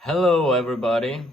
Hello everybody,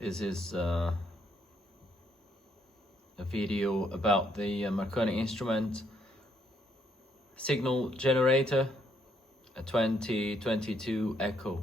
this is a video about the Marconi instrument signal generator, a 2022 Echo.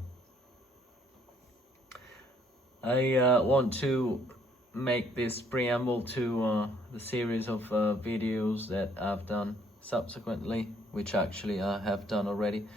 I want to make this preamble to the series of videos that I've done subsequently, which actually I have done already.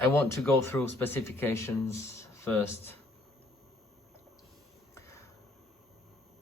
I want to go through specifications first,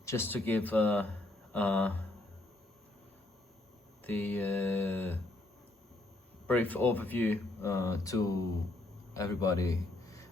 just to give the brief overview to everybody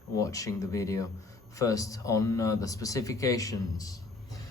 watching the video. First, on the specifications.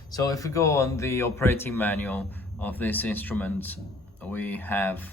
So if we go on the operating manual of this instrument, we have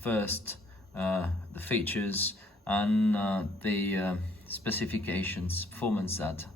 first the features and the specifications, performance data.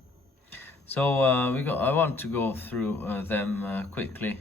So I want to go through them quickly.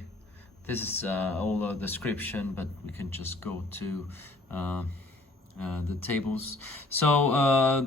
This is all the description, but we can just go to the tables. So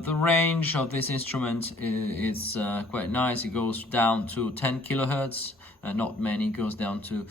the range of this instrument is quite nice. It goes down to 10 kilohertz. Not many, goes down to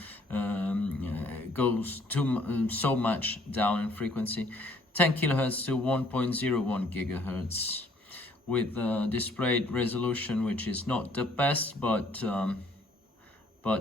so much down in frequency, 10 kilohertz to 1.01 gigahertz, with displayed resolution which is not the best, but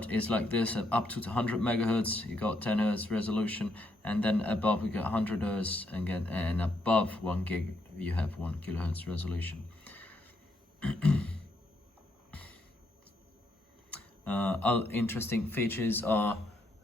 it's like this. Up to 100 megahertz you got 10 hertz resolution, and then above we got 100 hertz again, and above 1 gig you have 1 kilohertz resolution. Other interesting features are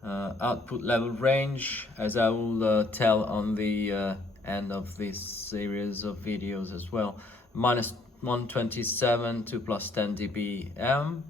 output level range, as I will tell on the end of this series of videos as well. Minus 127 to plus 10 dBm.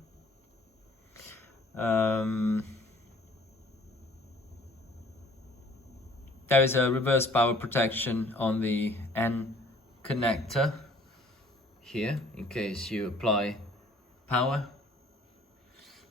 There is a reverse power protection on the N connector here, in case you apply power.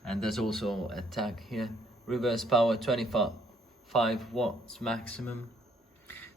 And there's also a tag here, reverse power 25 watts maximum.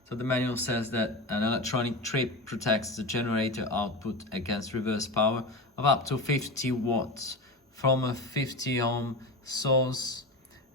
So the manual says that an electronic trip protects the generator output against reverse power of up to 50 watts from a 50 ohm source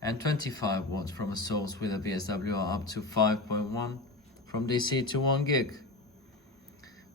and 25 watts from a source with a VSWR up to 5.1 from DC to 1 gig.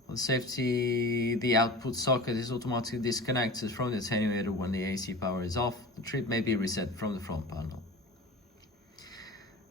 For safety, the output socket is automatically disconnected from the attenuator when the AC power is off. The trip may be reset from the front panel.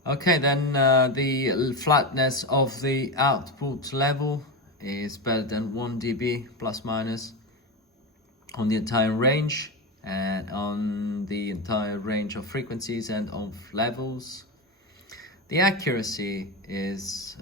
Okay, then the flatness of the output level is better than 1 dB plus minus on the entire range, and on the entire range of frequencies and of levels. The accuracy is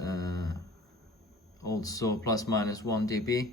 also plus minus 1 dB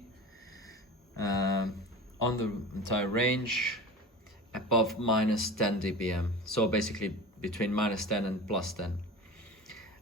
on the entire range, above minus 10 dBm. So basically between minus 10 and plus 10.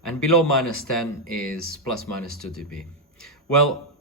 And below minus 10 is plus minus 2 dB. Well,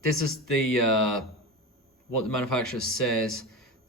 this is the what the manufacturer says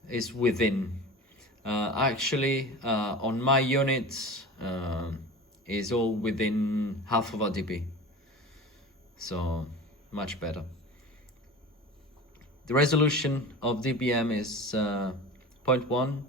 is within. Actually, on my unit is all within half of a dB. So much better. The resolution of dBm is 0.1.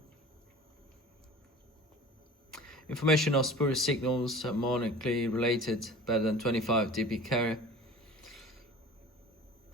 Information of spurious signals harmonically related, better than 25 dB carrier.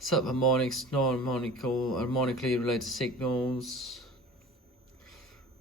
Subharmonics, harmonically related signals.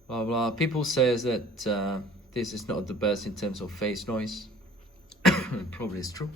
Blah blah. People says that this is not the best in terms of phase noise. Probably is true.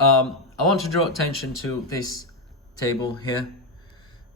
I want to draw attention to this table here.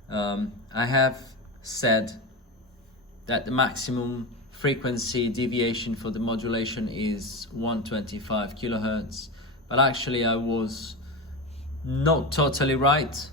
I have said that the maximum frequency deviation for the modulation is 125 kilohertz, but actually I was not totally right.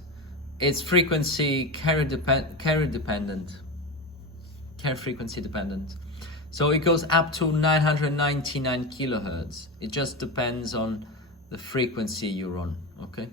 It's frequency carrier frequency dependent. So it goes up to 999 kilohertz. It just depends on the frequency you're on, okay?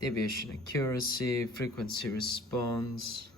deviation accuracy, frequency response.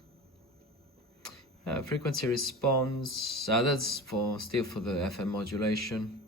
Frequency response, that's still for the FM modulation.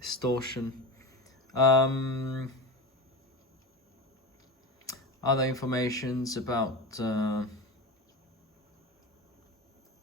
Distortion. Other informations about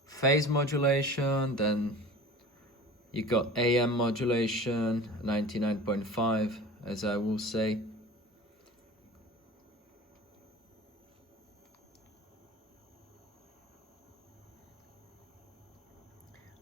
phase modulation, then you got AM modulation, 99.5, as I will say.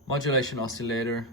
Modulation oscillator,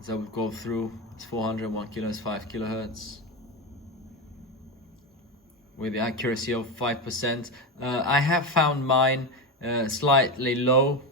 as I will go through, it's 401 kilohertz, 5 kilohertz, with the accuracy of 5%. I have found mine slightly low.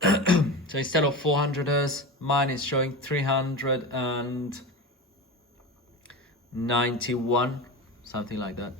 So instead of 400 Hz, mine is showing 391, something like that.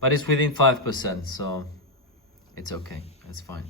But it's within 5%, so it's okay, that's fine.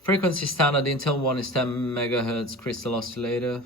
Frequency standard Intel one is 10 MHz crystal oscillator.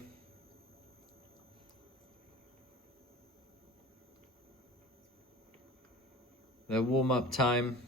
The warm-up time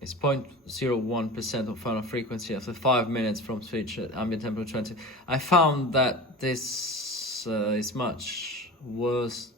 is 0.01% of final frequency after 5 minutes from switch at ambient temperature 20. I found that this is much worse.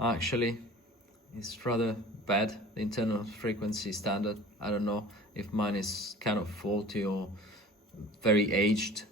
Actually, it's rather bad, the internal frequency standard. I don't know if mine is kind of faulty or very aged.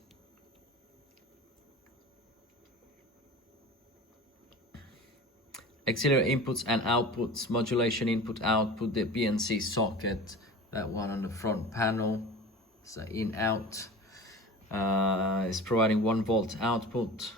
Auxiliary inputs and outputs, modulation input output, the BNC socket, that one on the front panel, so in out, is providing 1 volt output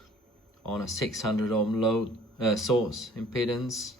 on a 600 ohm load source impedance.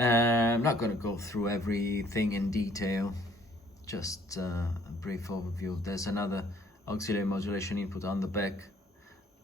I'm not going to go through everything in detail, just a brief overview. There's another auxiliary modulation input on the back,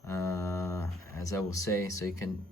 as I will say, so you can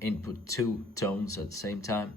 input 2 tones at the same time.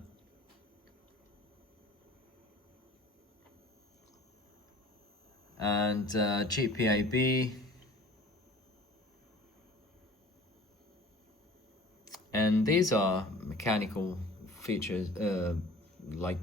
And GPIB, and these are mechanical features, like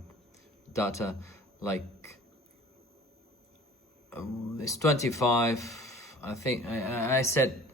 data, like it's 25. I think I said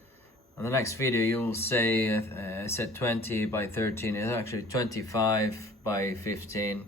on the next video you'll say I said 20 by 13. It's actually 25 by 15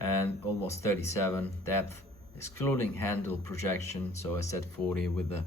and almost 37 depth, excluding handle projection. So I said 40 with the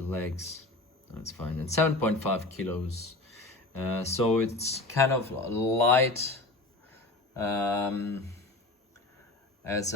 legs. That's fine. And 7.5 kilos. So it's kind of light as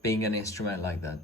being an instrument like that.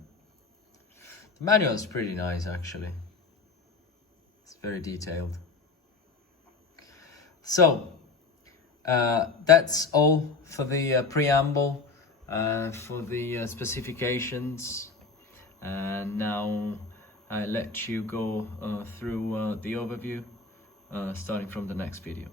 The manual is pretty nice, actually. It's very detailed. So that's all for the preamble, for the specifications, and now I let you go through the overview, starting from the next video.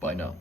Bye now.